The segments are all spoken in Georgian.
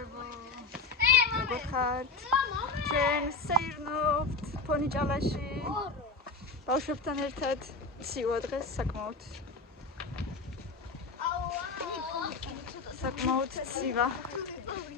მეგობრებო, როგორ ხართ? ჩვენ სეირნობთ ფონიჭალაში. ბავშვებთან ერთად ცივა დღეს საკმაოდ. საკმაოდ ცივა.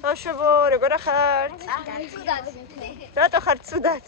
ბავშვებო, როგორ ხართ? რატო ხართ ცუდად?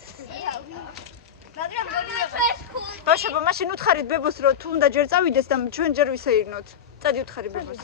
ბავშვებო, მაშინ უთხარით ბებოს, რომ თუ უნდა ჯერ წავიდეს და ჩვენ ჯერ ვისეირნოთ. წადი უთხარი ბებოს.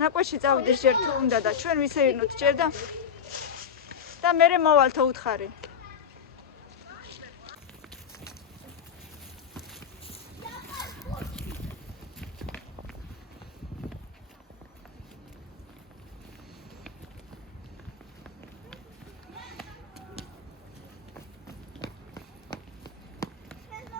ნაკვეთში წავიდეს ჯერ თუ უნდა და ჩვენ ვისეირნოთ ჯერ და მერე მოვალთო უთხარი.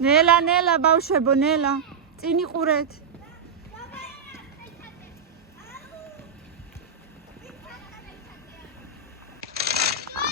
ნელა ბავშვებო, ნელა წინ იყურეთ.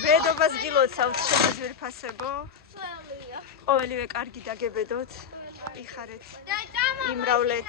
ბედობას გილოცავთ ჩემო ძვირფასებო. ყოველივე კარგი დაგებედოთ. იხარეთ. იმრავლეთ.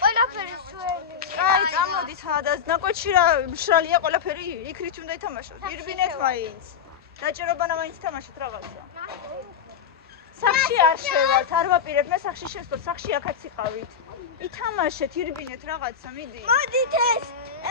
ყველაფერი სველი. აი, წამოდით და ნაკვეთში რა მშრალია ყველაფერი, იქრით უნდა ითამაშოთ. ირბინეთ მაინც. დაჭერობანა მაინც თამაშოთ რაღაცა. სახში არ შევალთ, არ ვაპირებ, მე სახში შევსწორ, სახში აქაც იყავით. ითამაშეთ, ირბინეთ რაღაცა, მიდი. მოდით ეს.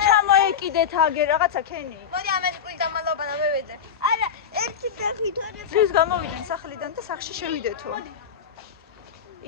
ჩამოეკიდეთ აგერ რაღაცა ქენი. მოდი ამეთ კვი დამალობანა მევედე. არა, ერთი ფეხით არა. ის გამოვიდნენ სახლიდან და სახში შევიდეთო.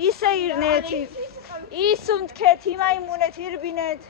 ისე ირნეთ, ისუნთქეთ, იმაიმუნეთ, ირბინეთ.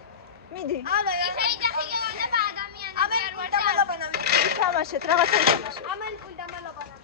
მიდი. არა, ისე იძახი გეუბნება ადამიანებს. ამეთ კვი დამალობანა. ითამაშეთ, რაღაცა ითამაშეთ. ამეთ კვი დამალობანა.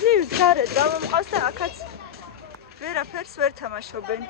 ძირს გარეთ გამომყავს და აქაც ვერაფერს ვერ თამაშობენ.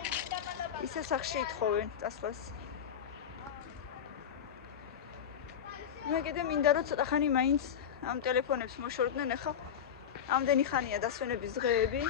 ისე სახში ითხოვენ წასვლას. მე კიდე მინდა რომ ცოტა ხანი მაინც ამ ტელეფონებს მოშორდნენ, ახლა ამდენი ხანია დასვენების დღეები.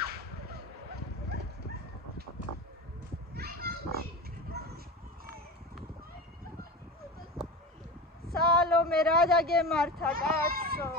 სალომე, რა დაგემართა კაცო?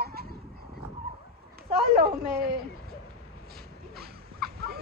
სალომე.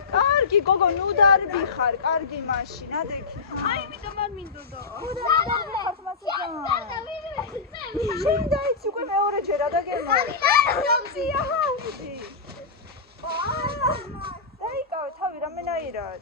კარგი გოგო, ნუ დარბი ხარ, კარგი მაშინ, ადექი. აი, იმიტომ არ მინდოდა. შენ დაიცი უკვე მეორეჯერ ადაგემართა. ხომცია ჰაუდი. დაიკავე თავი რამენაირად.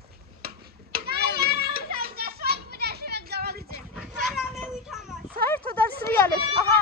საერთოდ არ სრიალებს. აჰა.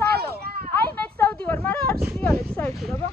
სალო. აი მეც დავდივარ, მაგრამ არ სრიალებს საერთოდ, აბა.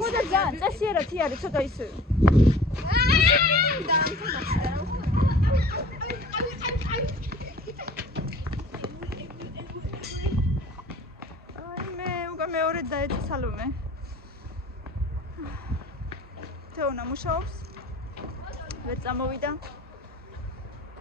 ხოდა ძალიან წესიერად არის, ცოტა ისე. აი მე უკვე მეორედ დაეცა სალომე. თეონა მუშაობს. ვერ წამოვიდა.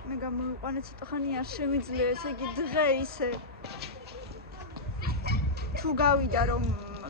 მე გამოვიყვანე ცოტა ხანი არ შემიძლია, ესე იგი დღე ისე. თუ გავიდა რომ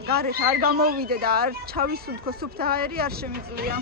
გარეთ არ გამოვიდე და არ ჩავისუნთქო სუფთა აერი არ შემიძლია.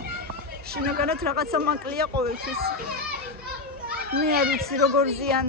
შინაგანად რაღაცა მაკლია ყოველთვის. მე არ ვიცი როგორ ზიან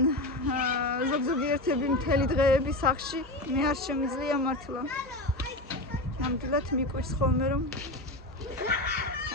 ზოგიერთები მთელი დღეები სახში, მე არ შემიძლია მართლა. ნამდვილად მიყვირს ხოლმე რომ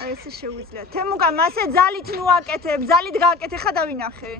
აი ესე შეუძლია. თემუკა მასე ძალით ნუ აკეთებ, ძალით გააკეთე ხა დავინახე.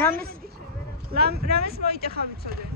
რამეს მოიტეხა ვიცოდე.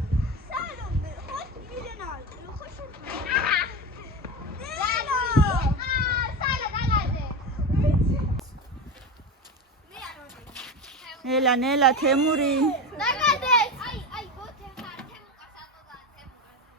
ნელა თემური. დაგადეს. აი, გოთე ხარ, თემუკა სატო და თემუკა.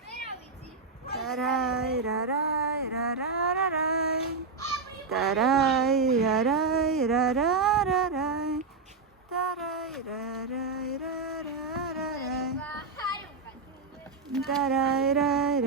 მე რა ვიცი. ტარაი რარაი რარარაი. ტარაი რარაი რარარაი. ტარაი რარაი რარარაი. ტარაი რარაი.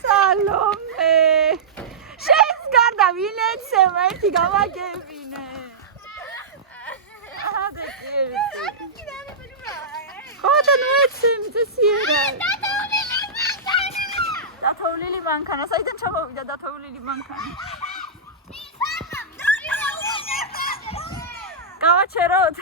სალომე. შენს გარდა ვინ ეცემა, ერთი გავაგებინე. ხოდა ნუ ეცემ წესიერა. დათოვლილი მანქანა. საიდან ჩამოვიდა დათოვლილი მანქანა? გავაჩეროთ.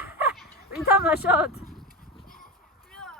ვითამაშოთ.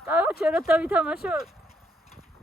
გავაჩეროთ და ვითამაშოთ.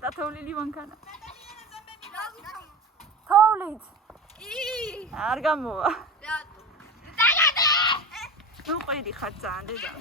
დათოვლილი მანქანა. თოვლით. არ გამოვა. ნუ ყვირი ხარ ძალიან დედა.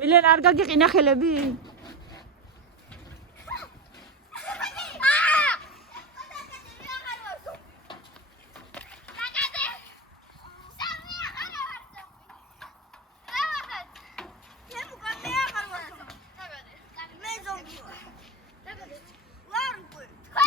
მილენ არ გაგიყინა ხელები?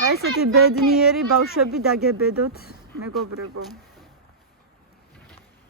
აი ესეთი ბედნიერი ბავშვები დაგებედოთ, მეგობრებო.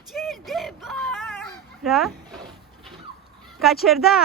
ჩერდება. რა? გაჩერდა?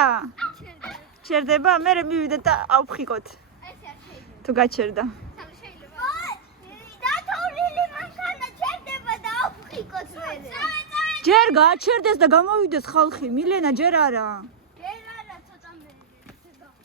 ჩერდება? მე მივიდეთ და ავფხიკოთ. ეს არ შეიძლება. თუ გაჩერდა. შეიძლება. დათოვლილი მანქანა ჩერდება და ავფხიკოთ მერე. ჯერ გაჩერდეს და გამოვიდეს ხალხი. მილენა ჯერ არა. ჯერ არა ცოტა მერე.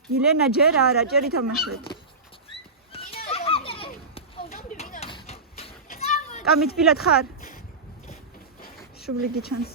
მილენა ჯერ არა, ჯერ ითამაშეთ. კამით პილად ხარ? შუბლი გიჩანს.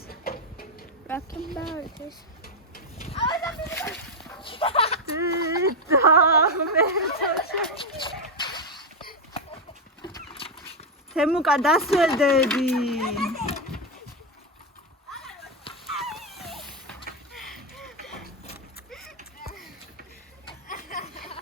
თემუკა დასველდები.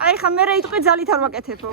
აი ხა მე რა იტყვი ძალით არ ვაკეთებო.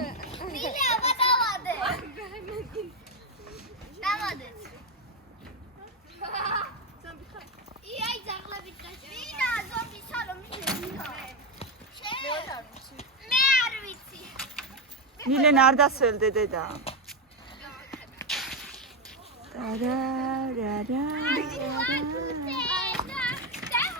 მილენ არ დასველდე დედა.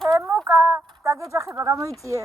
თემუკა დაგეჯახება გამოიწიე.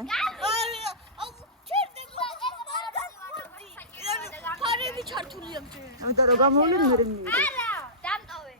ფარები ჩართული აქვს. და რო გამოვლენ მე მივიდე. არა, დამტოვე.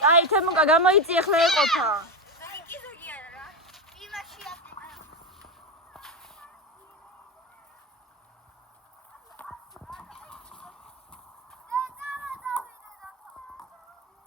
აი თემუკა გამოიწიე ხლა ეყოფა.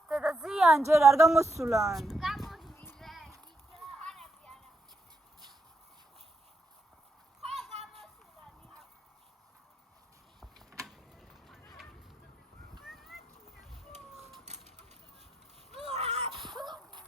დედა ზიან ჯერ არ გამოსულან.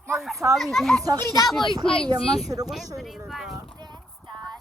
მოიცავი სახში სიკვდილია მასე როგორ შეიძლება.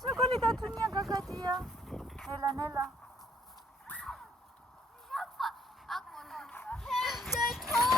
როგორი დათუნია გაგატია. ნელა.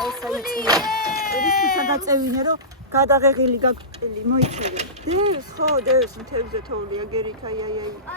ეს სადაწევინე რომ გადაღეღილი გაკველი მოიცევი. დევს ხო დევს მთებზე თოვლია გერით აი.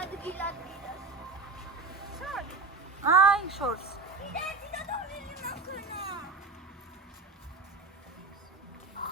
ადგილად. აი შორს.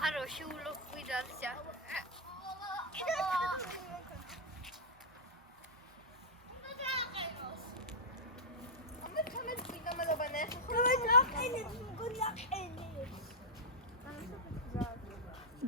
Хороший улов выдался.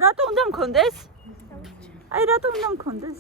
რატო უნდა მქონდეს? აი რატო უნდა მქონდეს?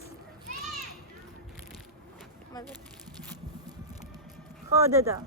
ხო დედა.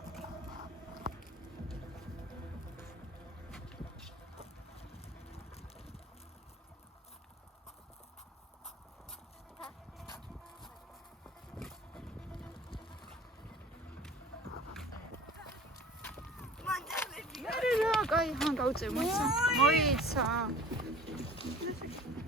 აი ხან გავწევ მოიცა.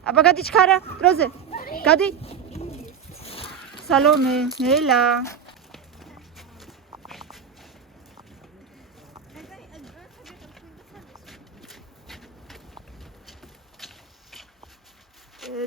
აბა გადი ჩქარა დროზე. გადი. სალომე, ნელა.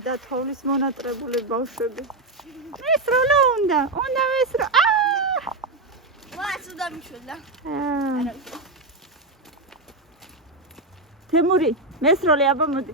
და თოვლის მონატრებული ბავშვები. ესრო უნდა ესრო. ვა, სუდა მიშვედა. თემური, მესროლე აბა მოდი.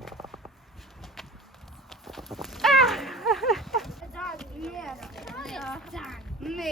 მე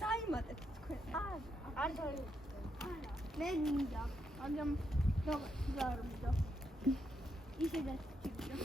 საიმატებ თქვენ. არ დავი. მე მინდა. ამიტომ დავარბა. ისედაც ჩიქდა.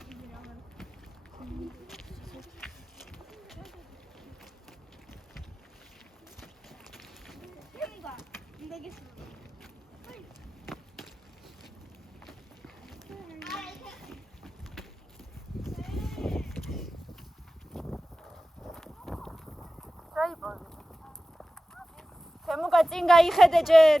თემუკა წინ გაიხედე ჯერ.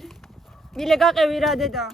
მილე გაყევი რა დედა.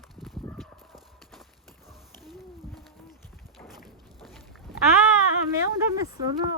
მე უნდა მესროლო.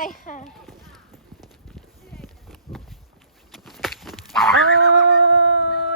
აი ხა.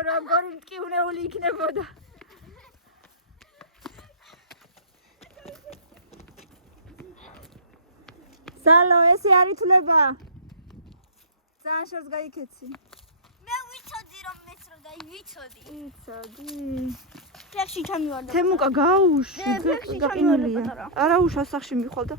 როგორი მტკივნეული იქნებოდა. სალო, ესე არ ითვლება. ძალიან შორს გაიქეცი. მე ვიცოდი რომ მესროდა, ვიცოდი. იცოდი. ფეხში ჩამივარდა. თემუკა გაუშვი, ფეხში გაყინულია. ჩამივარდა. არა უშავს სახში მიხვალ და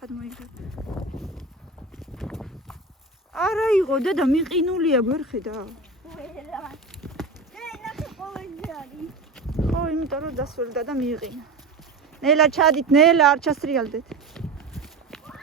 გადმოიღე. არა იყო დედა მიყინულია ვერ ხედა. ხო, იმიტომ რომ დასვერდა და მიიყინა. ნელა ჩადით, ნელა არ ჩასრიალდეთ.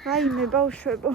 რაიმე ბავშვებო.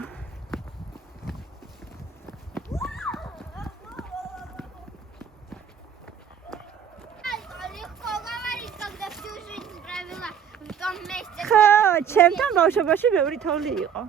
ხო, ჩემთან ბავშვობაში ბევრი თოვლი იყო.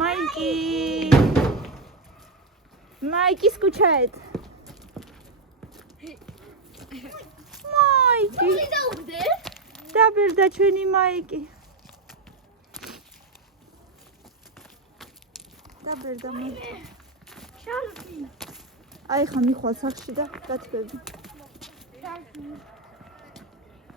მაიკი. მაიკი скучает. მაიკი. დაბერდა ჩვენი მაიკი. დაბერდა მაიკი. აი ხა მიხვალ სახში და გათბები.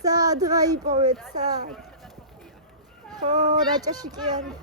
სად გაიპოვეთ სად? ხო, რაჭაში კი არის.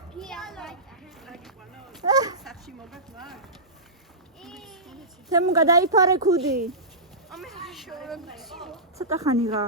სახში მოგაქვს? თემუკა დაიფარე ქუდი. ცოტა ხანი რა.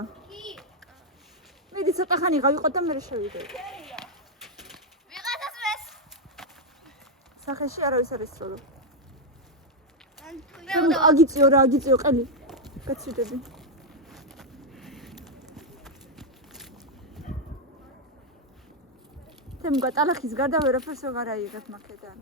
მიდი ცოტა ხანი გავიყო და მე შევიდე. ვიღაცას მეს. სახეში არავის არ ესწორო. აგიწიო რა, აგიწიო ყელი. გაცვიდები. თემუკა ტალახის გარდა ვერაფერს ვეღარ აიღებ მაქედან.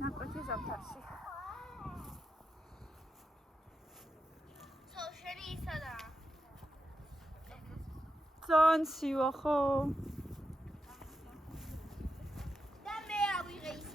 ნაკვეთი ზამთარში. სოშენი ისადა. ზონსიო ხო. და მე ავიღე ის.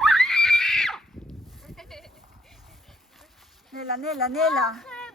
ნელა, ნელა, ნელა.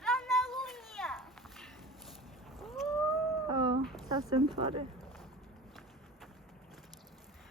ბანალუნია. სასემთვარე.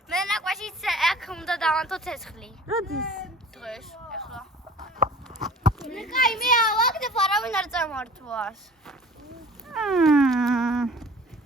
მე ნაკვაშიც აქ უნდა დავანთო ცეცხლი. როდის? დღეს, ეხლა. მე კაი, მე ავაგდებ, არავინ არ წამართვას.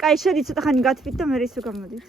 კაი, შედი ცოტა ხანი გათვით და მე ისო გამოდით.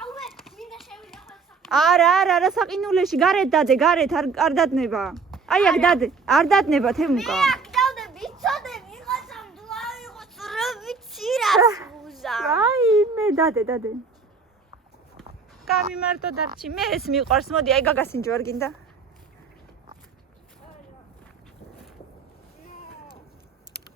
აუე, მინდა შევიდე. არა, საყინულეში, გარეთ დადე, გარეთ არ დადნება. აი აქ დადე, არ დადნება თემუკა. მე აქ დავდე, ვიცოდე, ვიღაცამ დავიღოს, რა ვიცი რას უზა. აი, მე დადე. გამიმარტო დარჩი, მე ეს მიყვარს, მოდი, აი გაგასინჯო არ გინდა?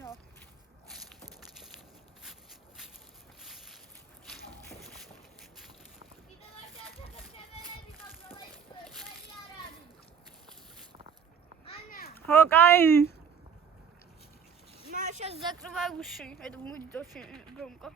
No. ხო, კაი. Маша закрывай уши. Это будет очень громко.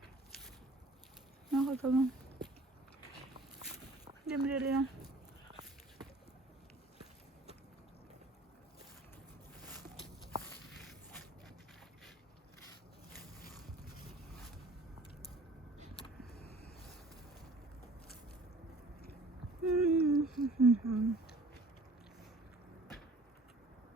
ნახოთ. დემრელია.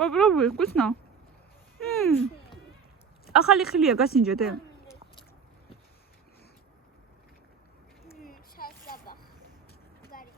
Попробуй, вкусно. ახალი ხილია გასინჯეთ. შეიძლება. გარი.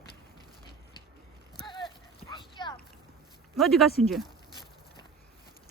მოდი გასინჯე.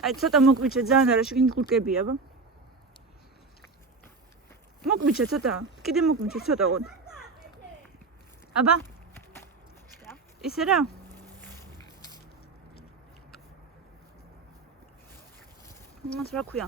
აი ცოტა მოკვიჩე ძალიან არა შეგინი კურკებია, აბა. მოკვიჩე ცოტა, კიდე მოკვიჩე ცოტა ყოდ. აბა. ისე რა? მას რა ქვია?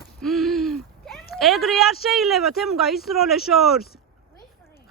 ეგრე არ შეიძლება, თემო გაისროლე შორს.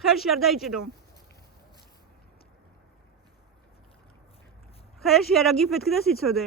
ხელში არ დაიჭირო. ხელში არა გიფეთქი და სიცოდე.